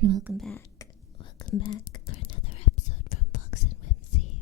and welcome back. Welcome back for another episode from Fox and Whimsy.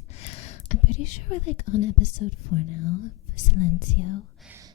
I'm pretty sure we're on episode 4 now, silencio.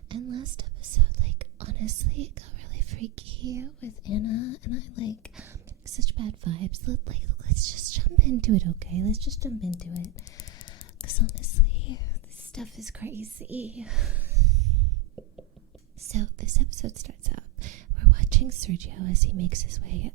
And last episode, honestly, it got really freaky with Anna, and I such bad vibes. Let's just jump into it, okay? Let's just jump into it. Because honestly, this stuff is crazy. So this episode starts out. We're watching Sergio as he makes his way.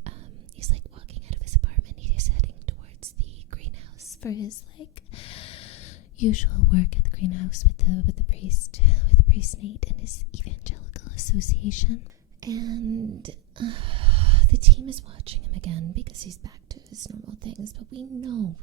He's walking out of his apartment. He's heading towards the greenhouse for his usual work at the greenhouse with the priest Nate and his evangelical association. And the team is watching him again because he's back to his normal things. But we know.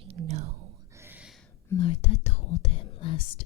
Martha told him last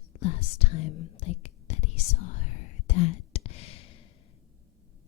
time that he saw her that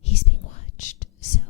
he's being watched. So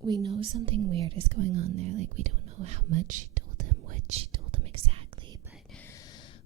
we know something weird is going on there. We don't know how much she told him, what she told him exactly, but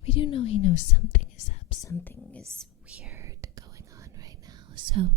we do know he knows something is up. Something is weird going on right now. So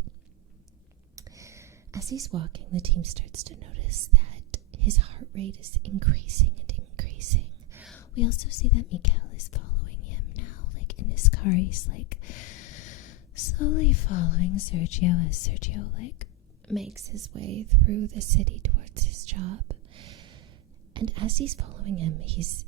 as he's walking, the team starts to notice that his heart rate is increasing and increasing. We also see that Miguel is following him now, in his car. He's slowly following Sergio as Sergio makes his way through the city towards his job. And as he's following him, his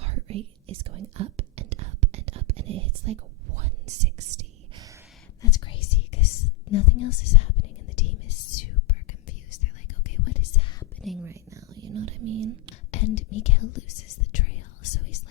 heart rate is going up and up and up, and it hits 160. That's crazy because nothing else is happening, and the team is super confused. They're okay, what is happening right now? You know what I mean? And Miguel loses the trail, so he's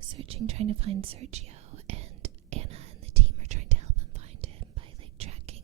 searching, trying to find Sergio, and Anna and the team are trying to help him find him by tracking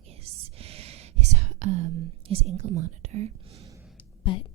his ankle monitor, but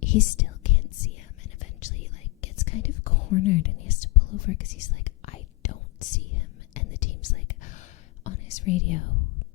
he still can't see him, and eventually he gets kind of cornered, and he has to pull over because he's I don't see him, and the team's on his radio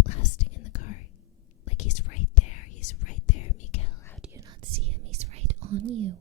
blasting in the car, he's right there, Miguel, how do you not see him? He's right on you.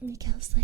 And Miguel's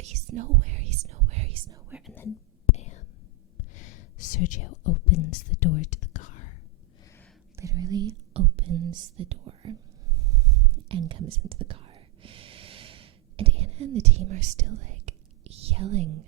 he's nowhere, and then bam, Sergio opens the door to the car, literally opens the door and comes into the car. And Anna and the team are still yelling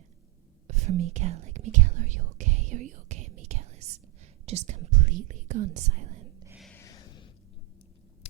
for Miguel, Miguel, are you okay? Are you okay? Miguel is just completely gone silent.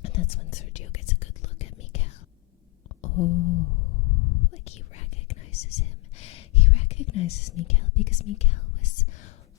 And that's when Sergio gets a good look at Miguel. Oh, he recognizes him. He recognizes Miguel because Miguel was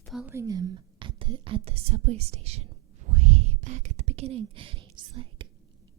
following him at the subway station way back at the beginning. And he's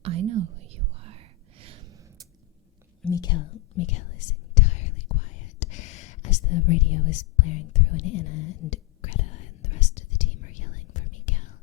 I know who you are. Miguel is entirely quiet as the radio is blaring through, and Anna and Greta and the rest of the team are yelling for Miguel.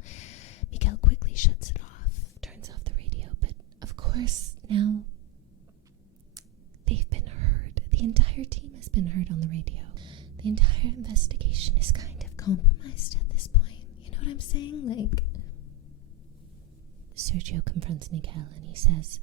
Miguel quickly shuts it off, turns off the radio, but of course now they've been heard. The entire team has been heard on the radio. The entire investigation is kind of compromised at this point. You know what I'm saying? Sergio confronts Miguel and he says,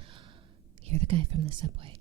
"You're the guy from the subway."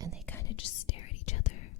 And they kind of just stare at each other.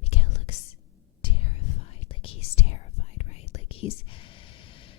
Miguel looks terrified. He's terrified, right?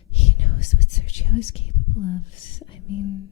He knows what Sergio is capable of. I mean,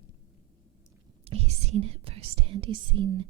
he's seen it firsthand. He's seen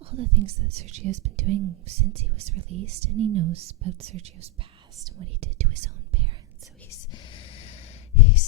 all the things that Sergio's been doing since he was released, and he knows about Sergio's past and what he did to his own parents. So he's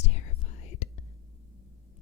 terrified.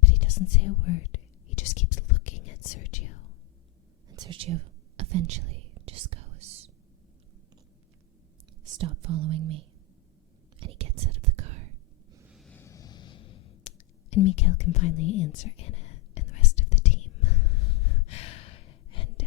But he doesn't say a word. He just keeps looking at Sergio. And Sergio eventually just goes, "Stop following me." And he gets out of the car. And Miguel can finally answer Anna and the rest of the team and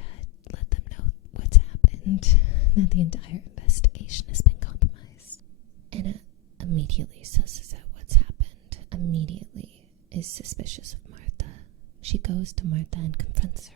let them know what's happened, that the entire investigation has been compromised. Anna immediately susses out what's happened, immediately is suspicious of Martha. She goes to Martha and confronts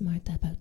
Martha about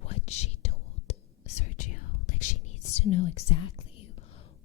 what she told Sergio. She needs to know exactly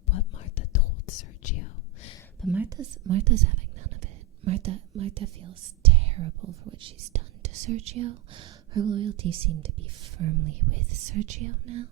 what Martha told Sergio. But Martha's having none of it. Martha feels terrible for what she's done to Sergio. Her loyalty seemed to be firmly with Sergio now,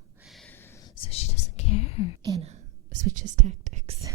so she doesn't care. Anna switches tactics.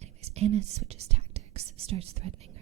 Anyways, Anna switches tactics, starts threatening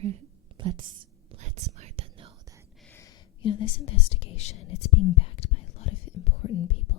this investigation, it's being backed by a lot of important people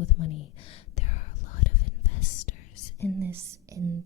with money. There are a lot of investors in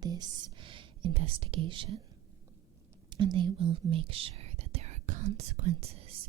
this investigation, and they will make sure that there are consequences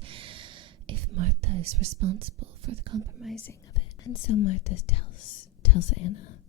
if Martha is responsible for the compromising of it. And so Martha tells Anna,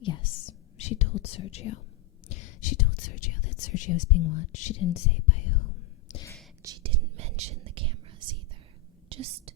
yes, she told Sergio. She told Sergio that Sergio is being watched. She didn't say by whom. She didn't mention the cameras either. Just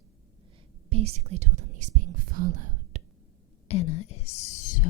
basically told him he's being followed. Anna is so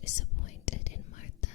disappointed in Martha.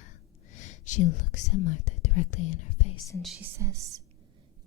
She looks at Martha directly in her face and she says,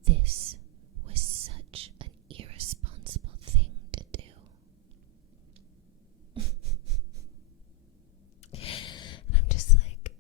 "This was such an irresponsible thing to do." And I'm just like,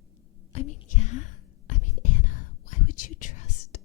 Anna, why would you trust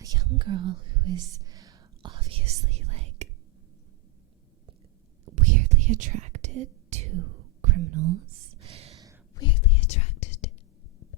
a young girl who is obviously like weirdly attracted to criminals, weirdly attracted,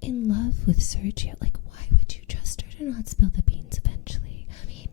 in love with Sergio? Like, why would you trust her to not spill the beans eventually? I mean,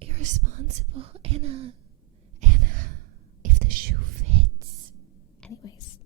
irresponsible. Anna, if the shoe fits. Anyways,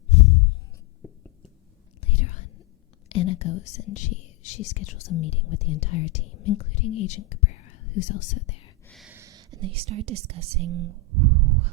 later on, Anna goes and she schedules a meeting with the entire team, including Agent Cabrera, who's also there. And they start discussing, well,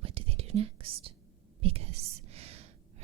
what do they do next? Because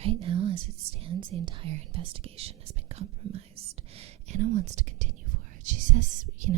right now, as it stands, the entire investigation has been compromised. Anna wants to continue forward. She says, he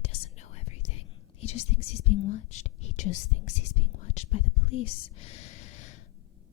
doesn't know everything. He just thinks he's being watched. He just thinks he's being watched by the police.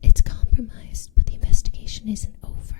It's compromised, but the investigation isn't over.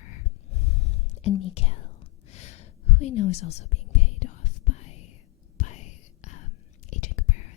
And Miguel, who we know is also being paid off by Agent Cabrera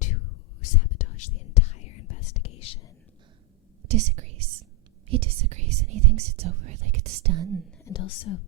to sabotage the entire investigation, disagrees. He disagrees and he thinks it's over, like it's done. And also,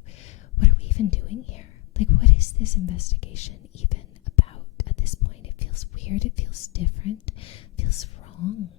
what are we even doing here? Like, what is this investigation even about at this point? It feels weird, it feels different, it feels wrong.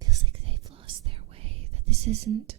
It feels like they've lost their way, that this isn't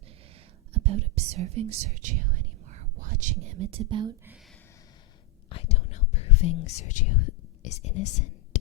about observing Sergio anymore, watching him. It's about, I don't know, proving Sergio is innocent.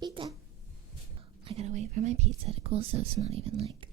Pizza. I gotta wait for my pizza to cool so it's not even like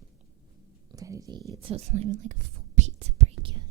ready to eat, so it's not even like a full pizza break yet.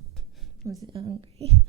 I was hungry.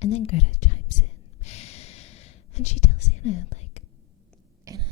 And then Greta chimes in and she tells Anna,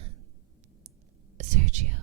Sergio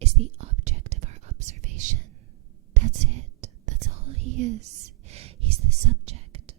is the object of our observation. That's it. That's all he is. He's the subject.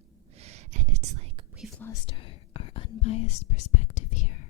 And it's like we've lost our unbiased perspective here.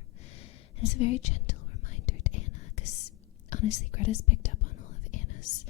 And it's a very gentle reminder to Anna, because honestly, Greta's picked up on all of Anna's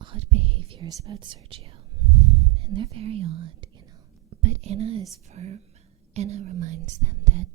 odd behaviors about Sergio. And they're very odd, But Anna is firm. Anna reminds them that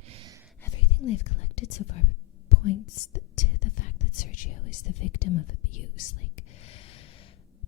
everything they've collected so far points to the fact that Sergio is the victim of abuse, like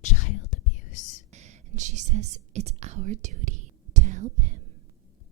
child abuse. And she says it's our duty to help him.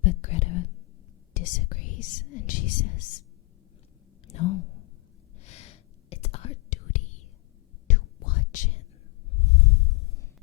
But Greta disagrees and she says, no, it's our duty to watch him.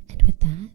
And with that,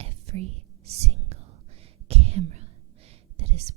every single camera that is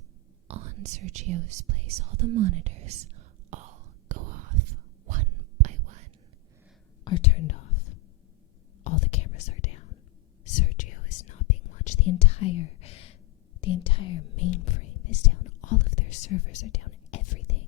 on Sergio's place, all the monitors, all go off one by one, are turned off. All the cameras are down. Sergio is not being watched. The entire mainframe is down. All of their servers are down. Everything.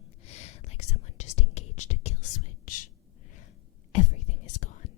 Like someone just engaged a kill switch. Everything is gone.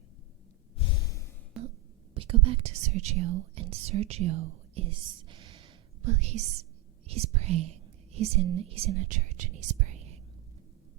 Well, we go back to Sergio, and Sergio is, well, he's praying. He's in a church and he's praying.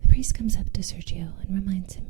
The priest comes up to Sergio and reminds him,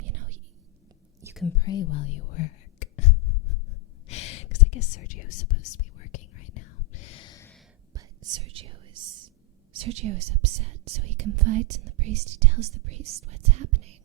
you can pray while you work. Because I guess Sergio's supposed to be working right now. But Sergio is upset, so he confides in the priest. He tells the priest what's happening.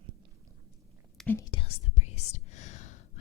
And he tells the priest,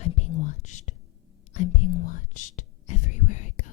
I'm being watched. I'm being watched everywhere I go.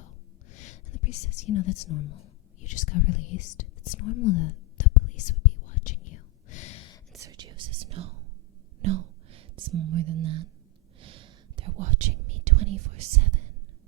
And the priest says, that's normal. You just got released. It's normal that the police would be watching you. And Sergio says, no, it's more than that. They're watching me 24/7.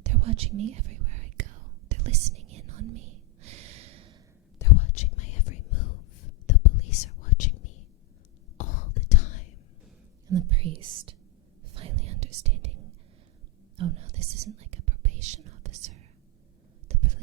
They're watching me everywhere I go. They're listening in on me. They're watching my every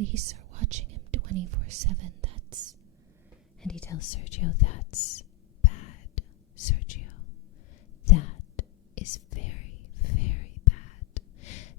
police are watching him 24/7. And he tells Sergio, that's bad, Sergio. That is very, very bad.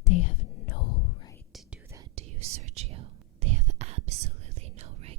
They have no right to do that to you, Sergio. They have absolutely no right.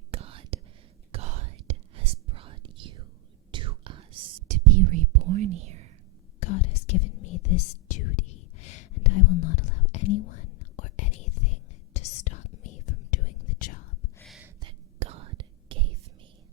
God has brought you to us to be reborn here. God has given me this duty, and I will not allow anyone or anything to stop me from doing the job that God gave me,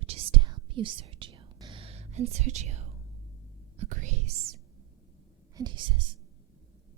which is to help you, Sergio. And Sergio agrees, and he says,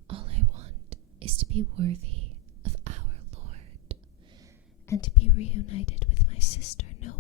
all I want is to be worthy of our Lord and to be reunited with my sister Noah.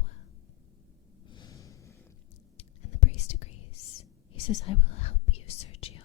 And the priest agrees. He says, I will help you, Sergio.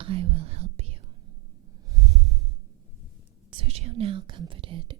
I will help you. Sergio, now comforted,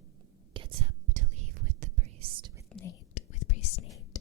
gets up to leave with the priest, with priest Nate.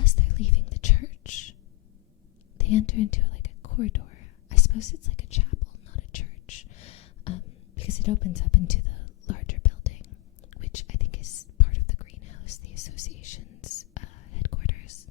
As they're leaving the church, they enter into like a corridor. I suppose it's like a chapel, not a church, because it opens up into the larger building, which I think is part of the greenhouse, the association's headquarters.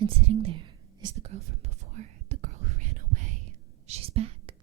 And sitting there is the girl from before, the girl who ran away. She's back.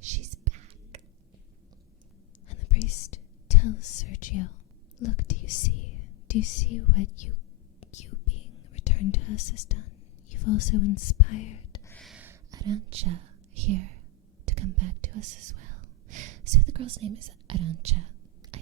She's back. And the priest tells Sergio, look, do you see what you being returned to us has done? You've also inspired Arantxa here to come back to us as well. So the girl's name is Arantxa. I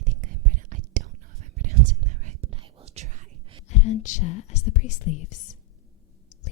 don't know if I'm pronouncing that right, but I will try. Arantxa, as the priest leaves,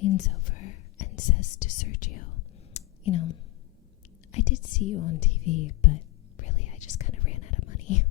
leans over and says to Sergio, I did see you on TV, but really I just kind of ran out of money.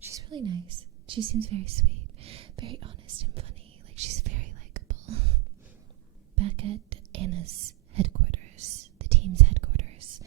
She's really nice. She seems very sweet, very honest and funny. Like, she's very likable. Back at Anna's headquarters, the team's headquarters,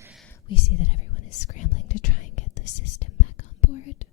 we see that everyone is scrambling to try and get the system back on board.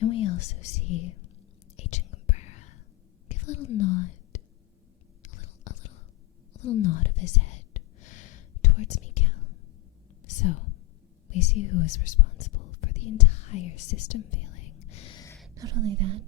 And we also see Agent Cabrera give a little nod, a little nod of his head towards Miguel. So, we see who is responsible for the entire system failing. Not only that,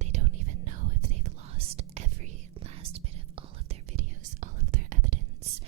they don't even know if they've lost every last bit of all of their videos, all of their evidence.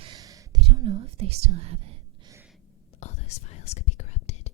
They don't know if they still have it. All those files could be corrupted.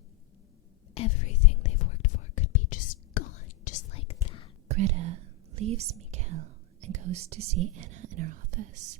Everything they've worked for could be just gone, just like that. Greta leaves Miguel and goes to see Anna in her office.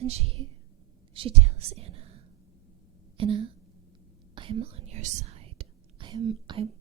And she tells Anna, I am on your side.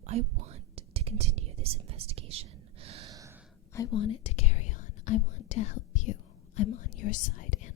I want to continue this investigation. I want it to carry on. I want to help you. I'm on your side, Anna.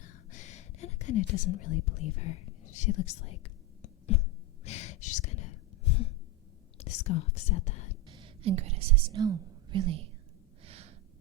Anna kind of doesn't really believe her. She looks like she's kind of scoffs at that. And Greta says, no, really.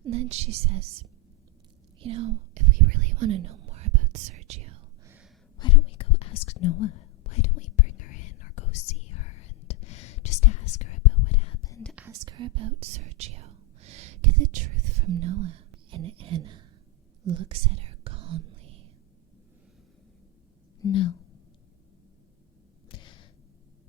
And then she says, if we really want to know more about Sergio, why don't we go ask Noah? Why don't we bring her in or go see her and just ask her about what happened? Ask her about Sergio. Get the truth from Noah. And Anna looks at her calmly. No.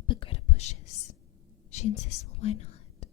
But Greta pushes. She insists, well, why not?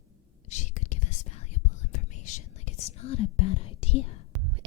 She could give us valuable information. Like, it's not a bad idea.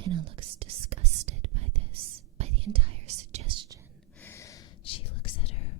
Anna looks disgusted by this, by the entire suggestion. She looks at her.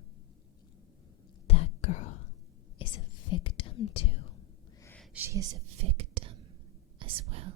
That girl is a victim too. She is a victim as well.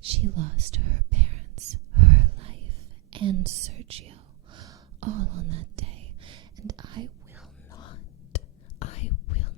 She lost her parents, her life, and Sergio all on that day. And I will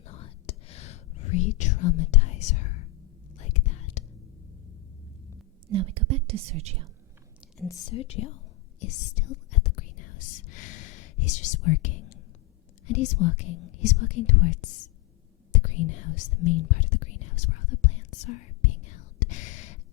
not re-traumatize her like that. Now we go back to Sergio. And Sergio is still at the greenhouse. He's just working. And he's walking towards the greenhouse, the main part of the greenhouse where all the plants are being held.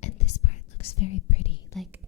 And this part looks very pretty. Like,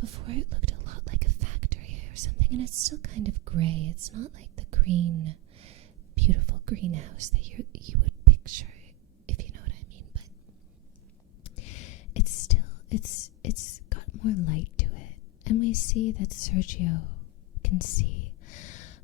before it looked a lot like a factory or something, and it's still kind of gray. It's not like the green, beautiful greenhouse that you would picture, if you know what I mean. But it's still, it's got more light to it. And we see that Sergio can see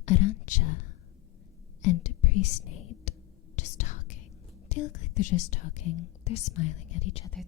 Arantxa and priest Nate just talking. They look like they're just talking. They're smiling at each other.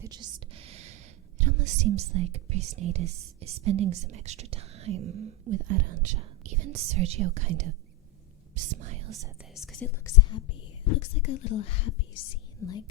It almost seems like priest Nate is spending some extra time with Arantxa. Even Sergio kind of smiles at this because it looks happy. It looks like a little happy scene,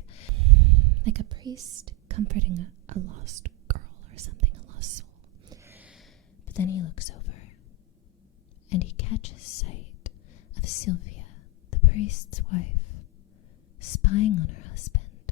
like a priest comforting a lost girl or something, a lost soul. But then he looks over and he catches sight of Sylvia, the priest's wife, spying on her husband,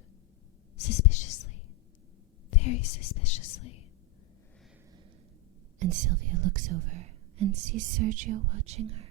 suspiciously, very suspiciously. And Sylvia looks over and sees Sergio watching her.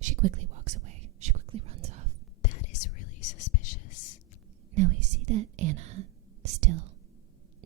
She quickly walks away. She quickly runs off. That is really suspicious. Now we see that Anna, still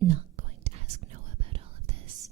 not going to ask Noah about all of this,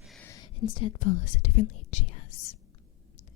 instead follows a different lead she has.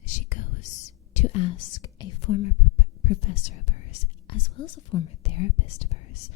She goes to ask a former professor of hers, as well as a former therapist of hers,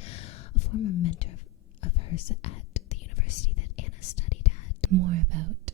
a former mentor of hers at the university that Anna studied at, more about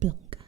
Blanca.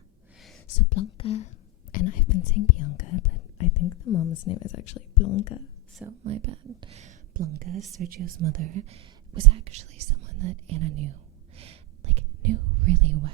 So Blanca, and I've been saying Bianca, but I think the mom's name is actually Blanca, so my bad. Blanca, Sergio's mother, was actually someone that Anna knew really well.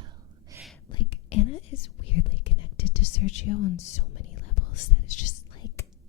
Anna is weirdly connected to Sergio on so many levels that it's just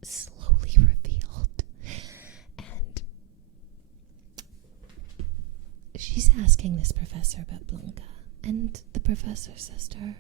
slowly revealed. And she's asking this professor about Blanca, and the professor says to her,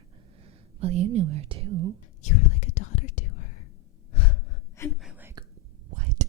well, you knew her too. You were like a daughter to her. And we're like, what?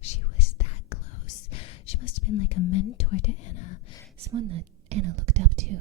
She was that close. She must have been like a mentor to Anna, someone that Anna looked up to.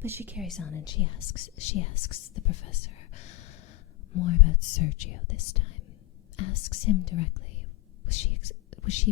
But she carries on and she asks the professor more about Sergio this time. Asks him directly, was she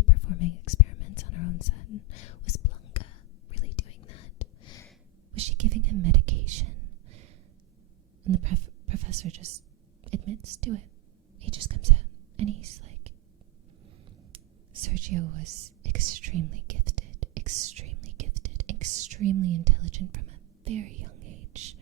performing experiments on her own son? Was Blanca really doing that? Was she giving him medication? And the professor just admits to it. He just comes out and he's like, Sergio was extremely gifted, extremely intelligent from a very young age.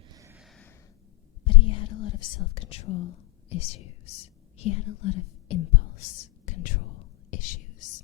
But he had a lot of self-control issues. He had a lot of impulse control issues.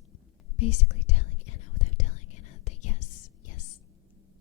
Basically telling Anna without telling Anna that yes,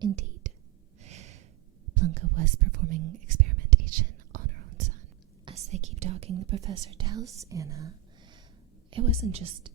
indeed, Blanca was performing experimentation on her own son. As they keep talking, the professor tells Anna it wasn't just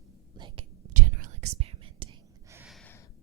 general experimenting.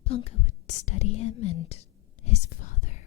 Blanca would study him, and his father,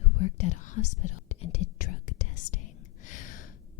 who worked at a hospital and did drug testing,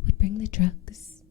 would bring the drugs,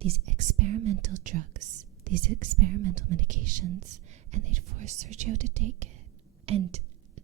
these experimental drugs, these experimental medications, and they'd force Sergio to take it. And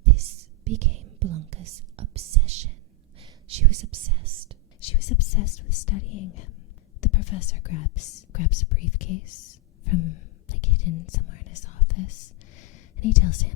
this became Blanca's obsession. She was obsessed. She was obsessed with studying him. The professor grabs a briefcase from hidden somewhere in his office, and he tells Anna,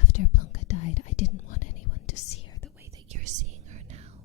after Blanca died, I didn't want anyone to see her the way that you're seeing her now.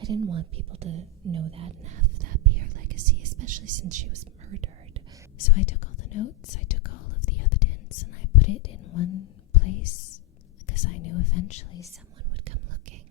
I didn't want people to know that and have that be her legacy, especially since she was murdered. So I took all the notes, I took all of the evidence, and I put it in one place because I knew eventually someone would come looking.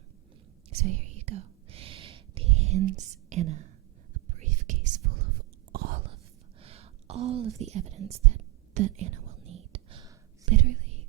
So here you go. He hands Anna a briefcase full of all of the evidence that Anna will need. Literally,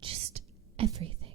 just everything.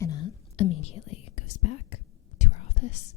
Anna immediately goes back to her office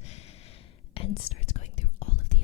and starts going through all of the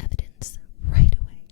evidence right away.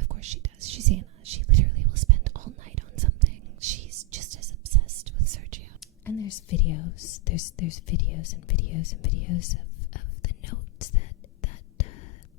Of course she does. She's Anna. She literally will spend all night on something. She's just as obsessed with Sergio. And there's videos. There's videos and videos and videos of the notes that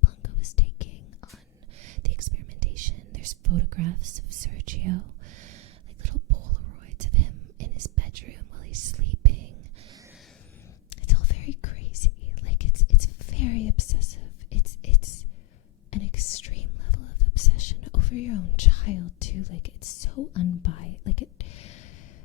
Blanca was taking on the experimentation. There's photographs of Sergio, little Polaroids of him in his bedroom while he's sleeping. It's all very crazy. It's very obsessive. It's an extreme level of obsession over your own child too. It's so unbiased.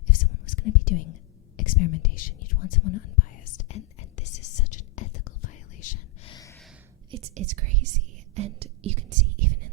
If someone was going to be doing experimentation, you'd want someone unbiased, and this is such an ethical violation. It's crazy, and you can see even in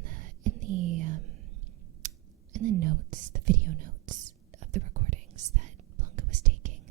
the notes, the video notes of the recordings that Blanca was taking.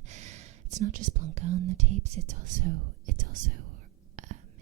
It's not just Blanca on the tapes. It's also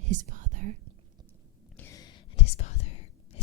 his father, and his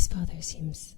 father seems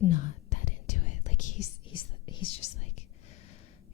not that into it. Like he's just like,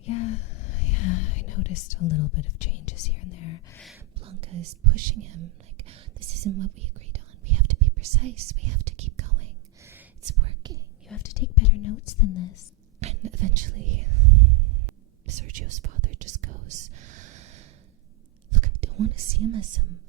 yeah, I noticed a little bit of changes here and there. Blanca is pushing him like, this isn't what we agreed on. We have to be precise. We have to keep going. It's working. You have to take better notes than this. And eventually, Sergio's father just goes, look, I don't want to see him as some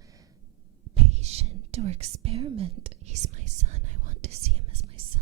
patient or experiment. He's my son. I want to see him as my son.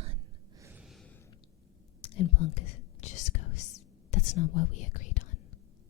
And Blanca just goes, that's not what we agreed on.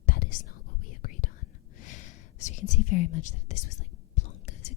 That is not what we agreed on. So you can see very much that this was like Blanca's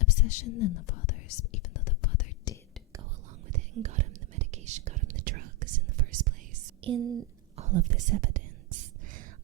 obsession than the father's, even though the father did go along with it and got him the medication, got him the drugs in the first place. In all of this evidence,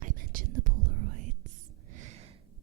I mentioned the Polaroids.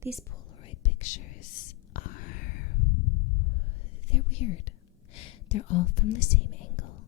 These Polaroid pictures they're weird. They're all from the same angle.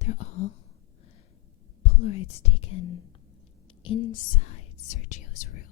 They're all Polaroids taken inside Sergio's room.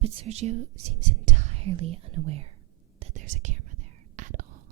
But Sergio seems entirely unaware that there's a camera there at all.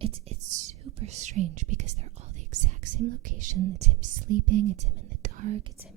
It's super strange because they're all the exact same location. It's him sleeping, it's him in the dark, it's him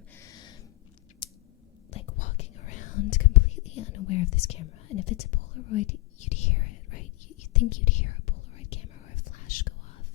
like walking around completely unaware of this camera. And if it's a Polaroid, you'd hear it, right? You'd think you'd hear a Polaroid camera or a flash go off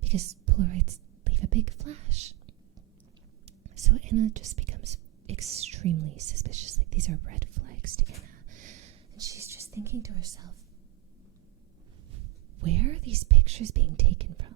because Polaroids leave a big flash. So Anna just becomes extremely suspicious. Like, these are red flags to Anna. And she's just thinking to herself, where are these pictures being taken from?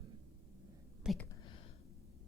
Like,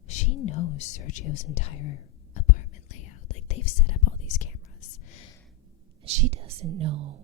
she knows Sergio's entire apartment layout. Like, they've set up all these cameras. And she doesn't know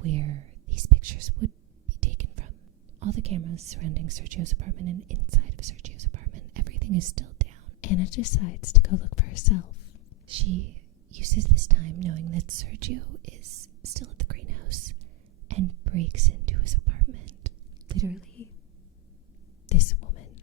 where these pictures would be taken from. All the cameras surrounding Sergio's apartment and inside of Sergio's apartment, everything is still down. Anna decides to go look for herself. She uses this time knowing that Sergio is still at the greenhouse and breaks into his apartment. Literally, this woman.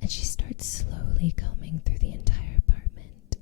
And she starts slowly combing through the entire apartment,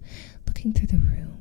looking through the room,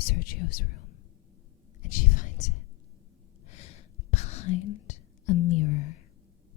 Sergio's room, and she finds it. Behind a mirror,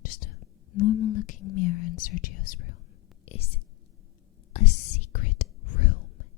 just a normal looking mirror in Sergio's room, is a secret room.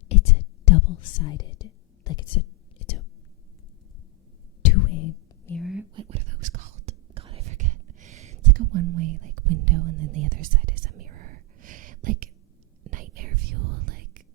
It's a double-sided, like it's a two-way mirror. What are those called? God, I forget. It's like a one-way like window, and then the other side is a mirror. Like nightmare fuel, like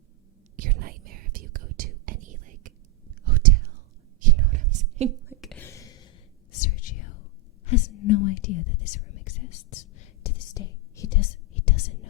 your nightmare if you go to any like hotel. You know what I'm saying? Like, Sergio has no idea that this room exists. To this day, he doesn't know.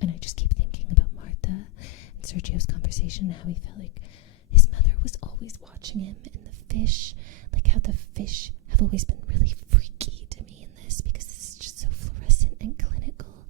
And I just keep thinking about Martha and Sergio's conversation, how he felt like his mother was always watching him, and the fish, like how the fish have always been really freaky to me in this because it's just so fluorescent and clinical,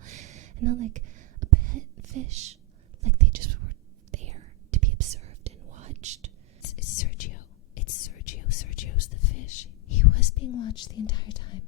and not like a pet fish, like they just were there to be observed and watched. It's Sergio. It's Sergio. Sergio's the fish. He was being watched the entire time.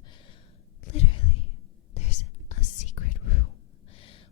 Literally, there's a secret room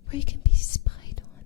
where you can be spied on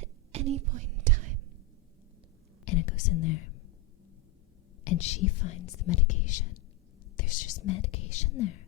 at any point in time. Anna goes in there, and she finds the medication. There's just medication there.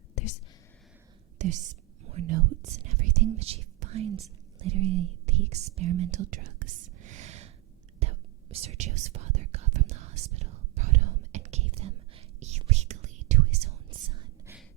There's more notes and everything, but she finds literally the experimental drugs that Sergio's father got from the hospital, brought home, and gave them illegally to his own son,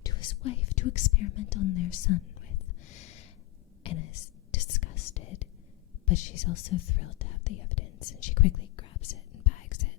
to his wife, to experiment on their son with. Anna's disgusted, but she's also thrilled to have the evidence, and she quickly grabs it and bags it.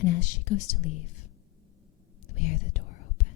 And as she goes to leave, we hear the door open.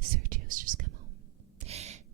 Sergio's just come home,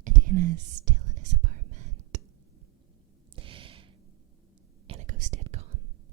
and Anna is still in his apartment. Anna goes dead calm.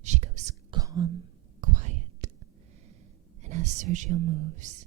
She goes calm, quiet. And as Sergio moves,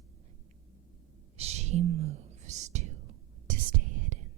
she moves too, to stay hidden.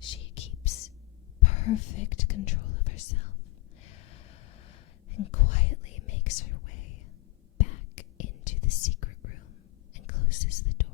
She keeps perfect control of herself and quietly makes her way back into the secret room and closes the door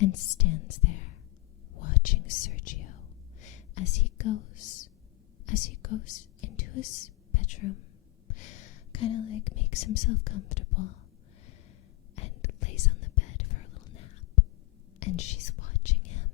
and stands there watching Sergio as he goes into his bedroom makes himself comfortable and lays on the bed for a little nap. And she's watching him.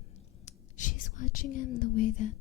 She's watching him the way that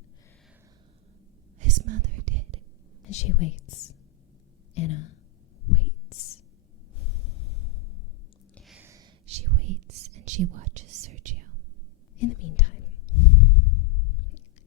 his mother did. And she waits. Anna waits. She waits and she watches Sergio. In the meantime,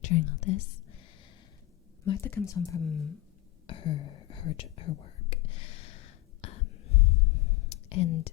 during all this, Martha comes home from her work, and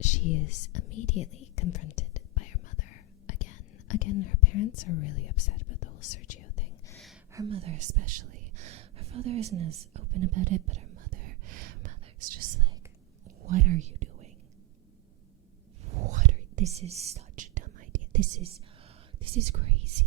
she is immediately confronted by her mother again. Again, her parents are really upset about the whole Sergio thing. Her mother especially. Her father isn't as open about it, but her mother's just like, what are you doing? This is such a dumb idea. This is crazy.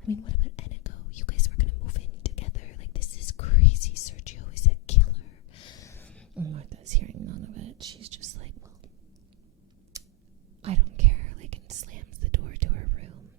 I mean, what about Enigo? You guys were gonna move in together. Like, this is crazy. Sergio is a killer. And Martha's hearing none of it. She's just like, well, I don't care. Like, and slams the door to her room.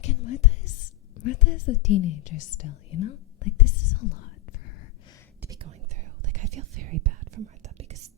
Again, Martha is a teenager still, you know? Like, this is a lot for her to be going through. Like, I feel very bad for Martha because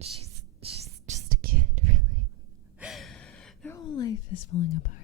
she's just a kid, really. Her whole life is falling apart.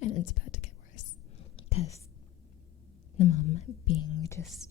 And it's about to get worse. Because the mom, being just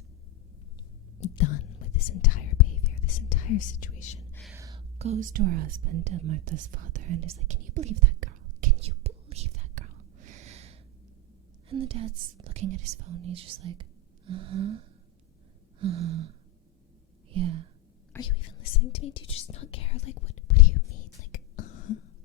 done with this entire behavior, this entire situation, goes to her husband, to Martha's father, and is like, can you believe that girl? Can you believe that girl? And the dad's looking at his phone. He's just like, yeah. Are you even listening to me? Do you just not care? Like, what do you mean? Like,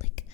like,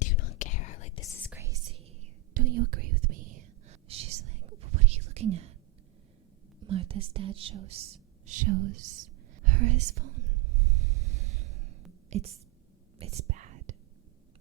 do you not care? Like, this is crazy. Don't you agree with me? She's like, well, what are you looking at? Martha's dad shows her his phone. It's bad.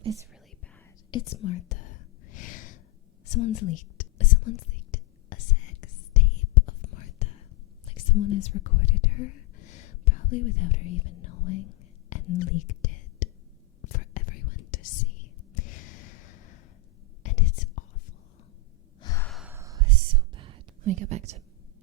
It's really bad. It's Martha. Someone's leaked a sex tape of Martha. Like, someone has recorded her, probably without her even knowing, and leaked it for everyone to see. And it's awful. It's so bad. Let me go back to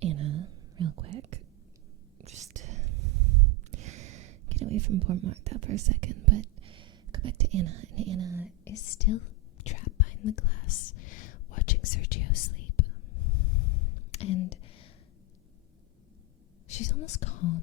Anna real quick. Just get away from poor Martha for a second, but go back to Anna. And Anna is still trapped behind the glass, watching Sergio sleep. And she's almost calm.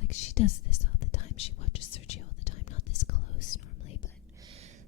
Like, she does this all the time. She watches Sergio all the time. Not this close normally, but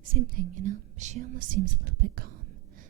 same thing, you know? She almost seems a little bit calm.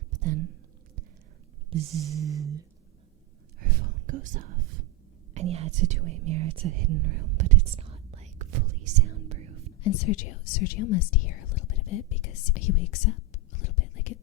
But then, bzzz, her phone goes off. And yeah, it's a two-way mirror. It's a hidden room, but it's not, like, fully soundproof. And Sergio must hear a little bit of it because he wakes up a little bit. Like, it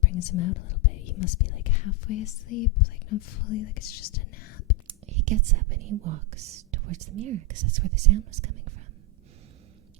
brings him out a little bit. He must be, like, halfway asleep. Like, not fully. Like, it's just a nap. He gets up and he walks towards the mirror because that's where the sound was coming from.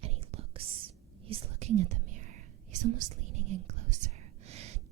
And he looks. He's looking at the mirror. He's almost leaning in closer,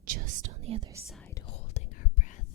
just on the other side, holding her breath,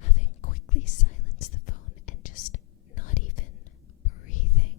having quickly silenced the phone and just not even breathing.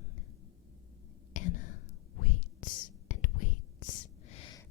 Anna waits and waits.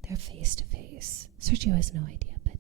They're face to face. Sergio has no idea, but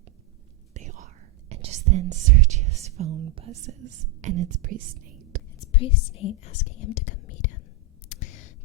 they are. And just then Sergio's phone buzzes, and it's Priest Nate. It's Priest Nate asking him to come meet him.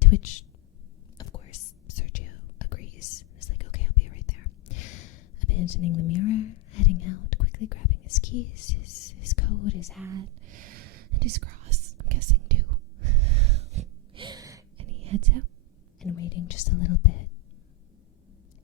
To which, of course, Sergio agrees. He's like, okay, I'll be right there. Abandoning the mirror, heading out, quickly grabbing his keys, his coat, his hat, and his cross, I'm guessing too. And he heads out, and waiting just a little bit,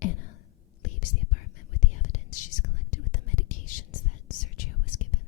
Anna leaves the apartment with the evidence she's collected with the medications that Sergio was given.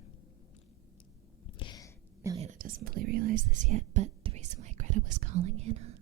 Now, Anna doesn't fully realize this yet, but the reason why Greta was calling Anna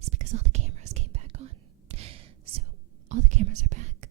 is because all the cameras came back on. So, all the cameras are back.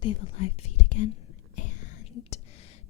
They have a live feed again, and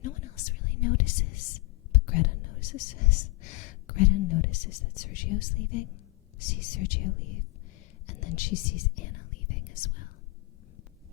no one else really notices. But Greta notices. Greta notices that Sergio's leaving, sees Sergio leave, and then she sees Anna leaving as well.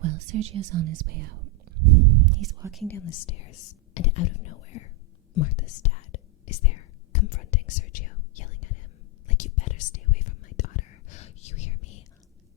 Well, Sergio's on his way out. He's walking down the stairs, and out of nowhere, Martha's dad is there, confronting Sergio, yelling at him, like, you better stay away from my daughter. You hear me?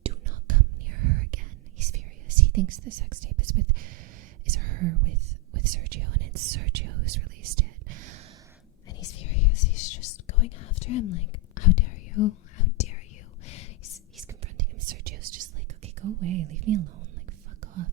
Do not come near her again. He's furious. He thinks the sex tape is her with Sergio, and it's Sergio who's released it. And he's furious. He's just going after after him like, how dare you? How dare you? He's confronting him. Sergio's just like, okay, go away. Leave me alone. Like, fuck off.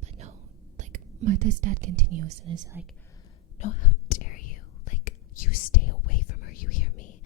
But no, like, Martha's dad continues and is like, no, how dare you? Like, you stay away from her. You hear me?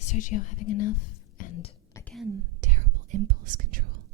Sergio having enough and, again, terrible impulse control.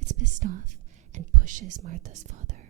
It's pissed off and pushes Martha's father.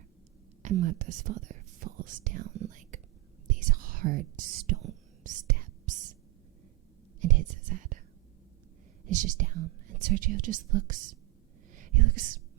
And Martha's father falls down like these hard stone steps and hits his head. He's just down, and Sergio just looks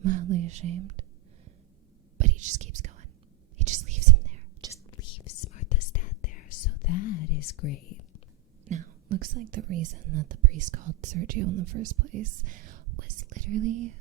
mildly ashamed, but he just keeps going. He just leaves him there, just leaves Martha's dad there. So that is great. Now, looks like the reason that the priest called Sergio in the first place was literally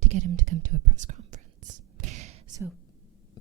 to get him to come to a press conference. So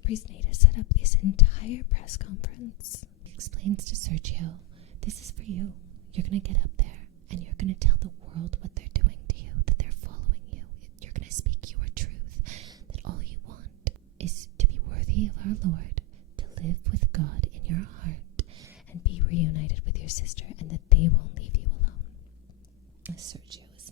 Priest Nate has set up this entire press conference. He explains to Sergio, this is for you. You're going to get up there and you're going to tell the world what they're doing to you, that they're following you. You're going to speak your truth, that all you want is to be worthy of our Lord, to live with God in your heart and be reunited with your sister, and that they won't leave you alone. Sergio is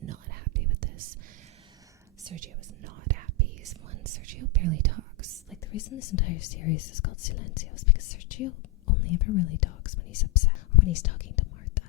not happy with this. Sergio is not happy. Sergio barely talks. Like, the reason this entire series is called Silencio is because Sergio only ever really talks when he's upset or when he's talking to Martha.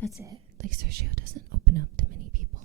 That's it. Like, Sergio doesn't open up to many people.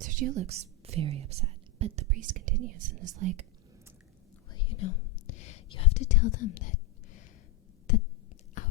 Sergio looks very upset, but the priest continues and is like, well, you have to tell them that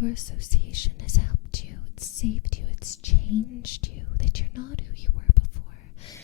our association has helped you, it's saved you, it's changed you, that you're not who you were before,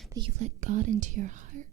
that you've let God into your heart,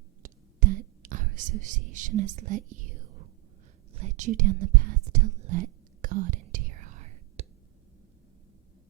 that our association has led you down the path to let God into your heart.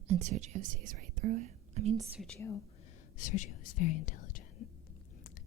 And Sergio sees right through it. I mean, Sergio is very intelligent,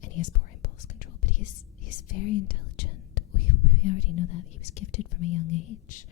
and he has poor impulse control, but he's very intelligent. We already know that. He was gifted from a young age.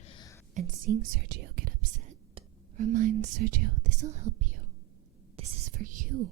And seeing Sergio get upset reminds Sergio, this will help you. This is for you.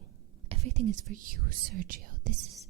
Everything is for you, Sergio. This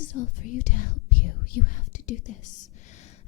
is all for you, to help you. You have to do this.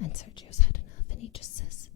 And Sergio's had enough, and he just says,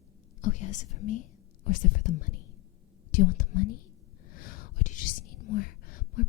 oh yeah, is it for me? Or is it for the money? Do you want the money? Or do you just need more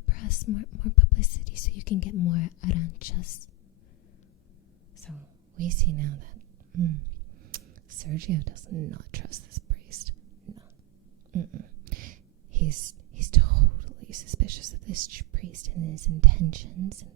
press, more publicity so you can get more aranchas? So we see now that Sergio does not trust this priest. No. He's totally suspicious of this priest and his intentions. And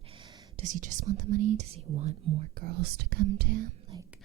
does he just want the money? Does he want more girls to come to him? Like,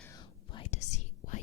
why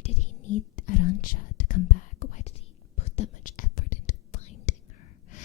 did he need Arancha to come back? Why did he put that much effort into finding her?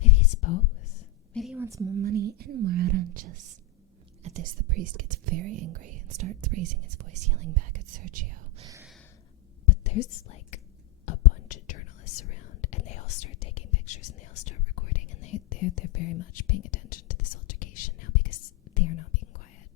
Maybe it's both. Maybe he wants more money and more Aranchas. At this, the priest gets very angry and starts raising his voice, yelling back at Sergio. But there's like a bunch of journalists around, and they all start taking pictures and they all start recording, and they're very much paying attention to this altercation now because they are not being quiet.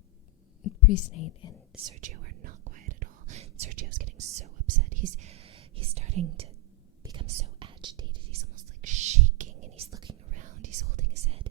Priest Nate and Sergio are not quiet at all. Sergio's getting so upset. He's starting to become so agitated. He's almost like shaking, and he's looking around. He's holding his head.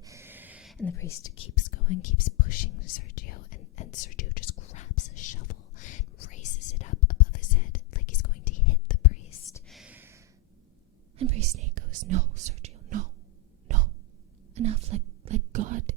And the priest keeps going, keeps pushing Sergio, and Sergio just grabs a shovel and raises it up above his head like he's going to hit the priest. And Priest Nate goes, no, Sergio, no. Enough, let God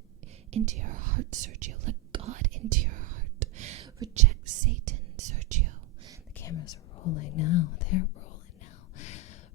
into your heart, Sergio. Let God into your heart. Reject Satan, Sergio. The cameras are rolling now. They're rolling now.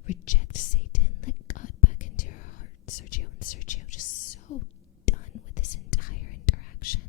Reject Satan. Let God back into your heart, Sergio. And Sergio just so done with this entire interaction.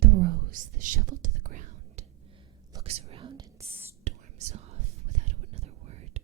Throws the shovel to the ground, looks around, and storms off without another word.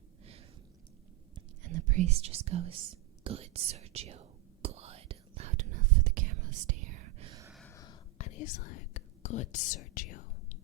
And the priest just goes, good, Sergio, good. Loud enough for the cameras to hear. And he's like, good, Sergio,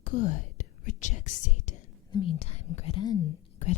good. Reject Satan. In the meantime, Greta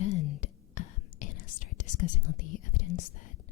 and Anna start discussing all the evidence that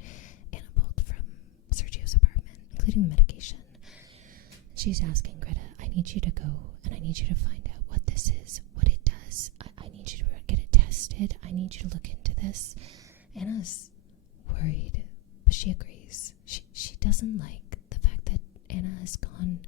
Anna pulled from Sergio's apartment, including the medication. And she's asking Greta, I need you to go and I need you to find out what this is, what it does. I need you to get it tested. I need you to look into this. Anna's worried, but she agrees. She doesn't like the fact that Anna has gone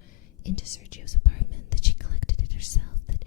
into Sergio's apartment, that she collected it herself, that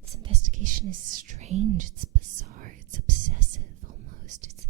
this investigation is strange, it's bizarre, it's obsessive almost.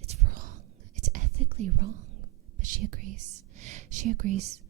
It's technically wrong, but she agrees. She agrees,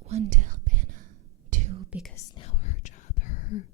one, to help Anna, two, because now her job, her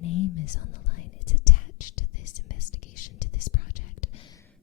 name is on the line. It's attached to this investigation, to this project.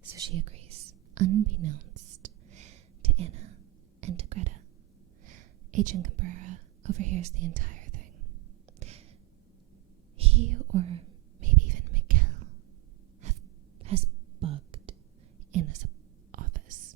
So she agrees, unbeknownst to Anna and to Greta. Agent Cabrera overhears the entire thing. He, or maybe even Miguel, has bugged Anna's office.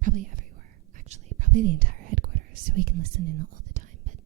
Probably everywhere, actually. Probably the entire headquarters, so he can listen in all the time. But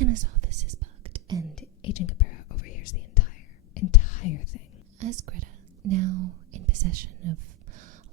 Anna's office is bugged, and Agent Cabrera overhears the entire thing. As Greta, now in possession of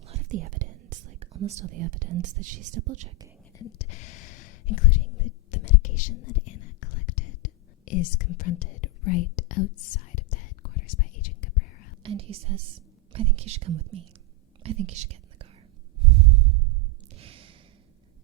a lot of the evidence, like almost all the evidence that she's double checking, and including the medication that Anna collected, is confronted right outside of the headquarters by Agent Cabrera. And he says, I think you should come with me. I think you should get in the car.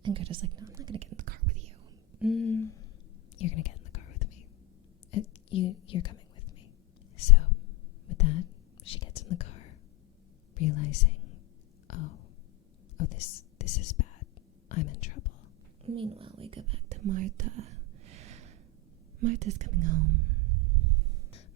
And Greta's like, no, I'm not going to get in the car with you. You're going to get in the car with me. You're coming with me. So, with that, she gets in the car, realizing, oh, this is bad. I'm in trouble. Meanwhile, we go back to Martha. Martha's coming home.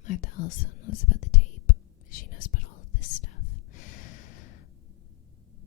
Martha also knows about the tape. She knows about all of this stuff.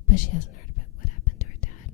But she hasn't heard about what happened to her dad.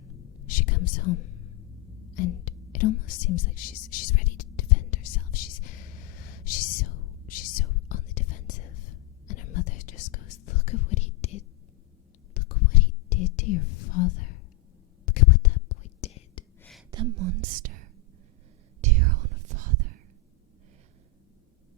She comes home, and it almost seems like she's ready to defend herself. She's so on the defensive. And her mother just goes, look at what he did. Look at what he did to your father. Look at what that boy did. That monster. To your own father.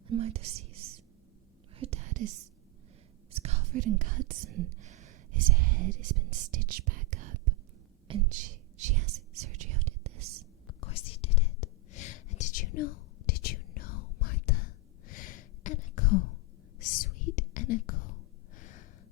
And Martha sees her dad is covered in cuts, and his head has been stitched back up. And she asks, Sergio did this. Of course he did it. And did you know, Martha? Enrico, sweet Enrico,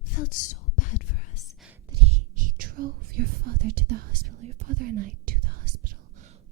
felt so bad for us that he drove your father to the hospital, your father and I to the hospital,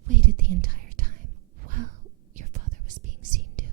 waited the entire time while your father was being seen to,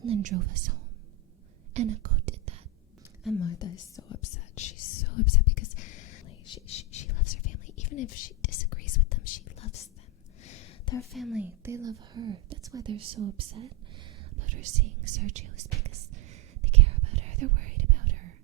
and then drove us home. Enrico did that. And Martha is so upset. She's so upset because she loves her family. Even if she disagrees with them, she loves them. They're family. They love her. That's why they're so upset about her seeing Sergio, is because they care about her. They're worried about her.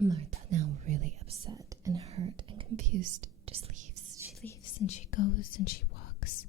Martha, now really upset and hurt and confused, just leaves. She leaves and she goes and she walks.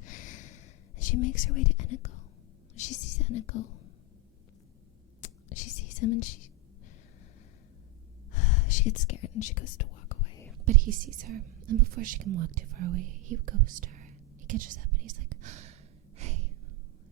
And she makes her way to Enrico. She sees Enrico. She sees him and she gets scared and she goes to walk away. But he sees her, and before she can walk too far away, he goes to her. He catches up and he's like, hey.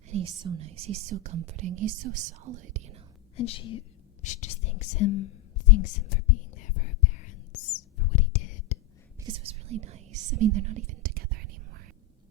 And he's so nice. He's so comforting. He's so solid, you know. And she just thanks him for being there for her parents, for what he did, because it was really nice. I mean, they're not even together anymore.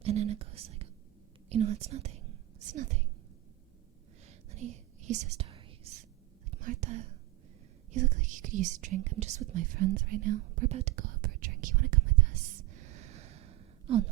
And Anna goes like, you know, it's nothing. It's nothing. Then he says to her, he's like, Martha, you look like you could use a drink. I'm just with my friends right now. We're about to go out for a drink. You want to come with us? Oh,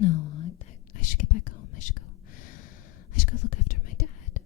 no. No, I should get back home. I should go look after my dad.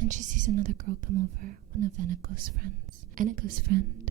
And she sees another girl come over, one of Enrico's friends. Enrico's friend,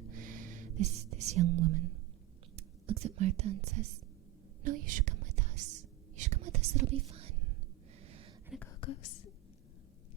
this young woman, looks at Martha and says, no, you should come with us. You should come with us. It'll be fun. Enrico goes,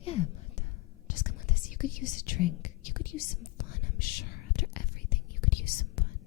yeah, Martha, just come with us. You could use a drink. You could use some fun, I'm sure. After everything, you could use some fun.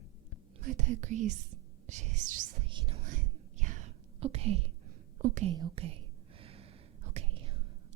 Martha agrees. She's just like, you know what? Yeah, okay.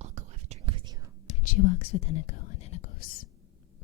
I'll go have a drink with you. And she walks with Enrico and Enrico's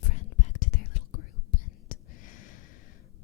friend back to their little group, and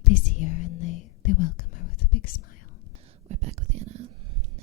they see her and they welcome her with a big smile. We're back with Anna,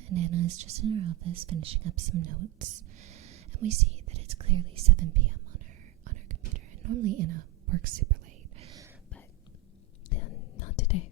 and Anna is just in her office finishing up some notes, and we see that it's clearly 7 p.m. on her computer. And normally Anna works super late, but then not today.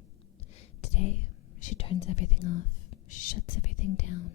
Today she turns everything off. She shuts everything down.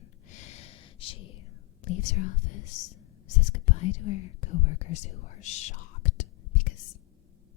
She leaves her office, says goodbye to her coworkers who are shocked because,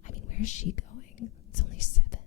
I mean, where is she going? It's only 7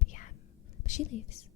p.m. But she leaves.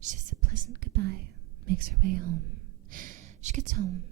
She says a pleasant goodbye, makes her way home. She gets home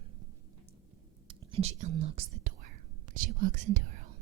and she unlocks the door. She walks into her home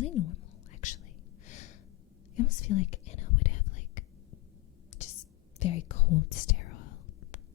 really normal, actually. I almost feel like Anna would have, like, just very cold, sterile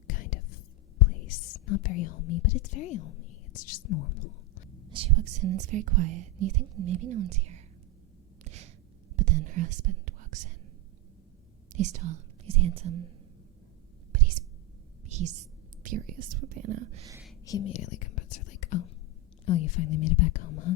kind of place. Not very homey, but it's very homey. It's just normal. She walks in, it's very quiet, and you think maybe no one's here. But then her husband walks in. He's tall, he's handsome, but he's furious with Anna. He immediately confronts her like, oh, you finally made it back home, huh?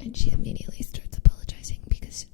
And she immediately starts apologizing because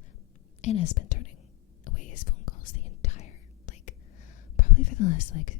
Anna's been turning away his phone calls the entire, like, probably for the last, like,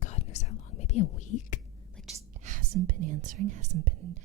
God knows how long, maybe a week. Like, just hasn't been answering, hasn't been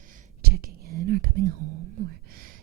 checking in or coming home or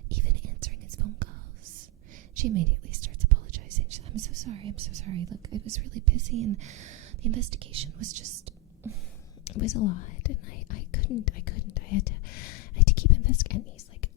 even answering his phone calls. She immediately starts apologizing. She's like, I'm so sorry. Look, I was really busy and the investigation was just, it was a lot and I couldn't. I had to keep investigating. And he's like,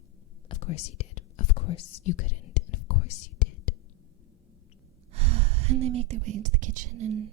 of course you did. Of course you couldn't. And of course you did. And they make their way into the kitchen and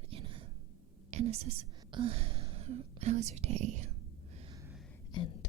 Anna says, how was your day? And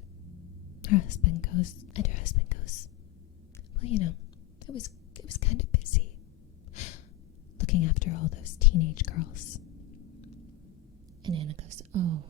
her husband goes, well, it was kind of busy looking after all those teenage girls. And Anna goes, oh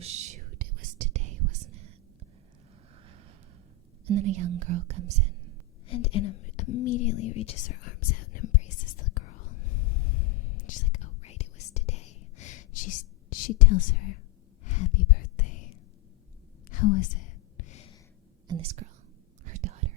shoot, it was today, wasn't it? And then a young girl comes in, and Anna immediately reaches her arms out and embraces the girl. She's like, oh right, it was today. She tells her, happy birthday. How was it? And this girl, her daughter,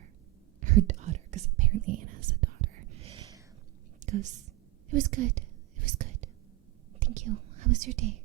because apparently Anna has a daughter, goes, it was good. Thank you. How was your day?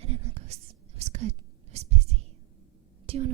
And Anna goes, it was good. It was busy. Do you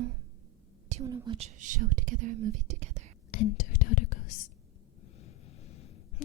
wanna watch a show together, a movie together? And her daughter goes,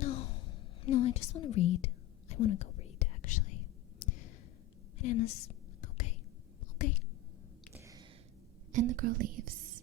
no, I just wanna read. I wanna go read, actually. And Anna's, okay. And the girl leaves.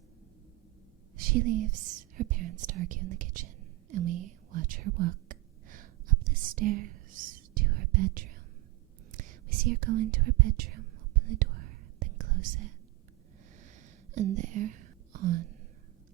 She leaves. Her parents to argue in the kitchen, and we watch her walk up the stairs to her bedroom. We see her go into her bedroom, open the door, then close it. And there, on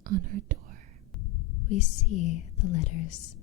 her door, we see the letters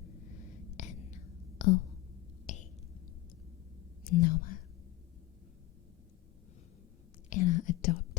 N-O-A. Noah. Anna adopted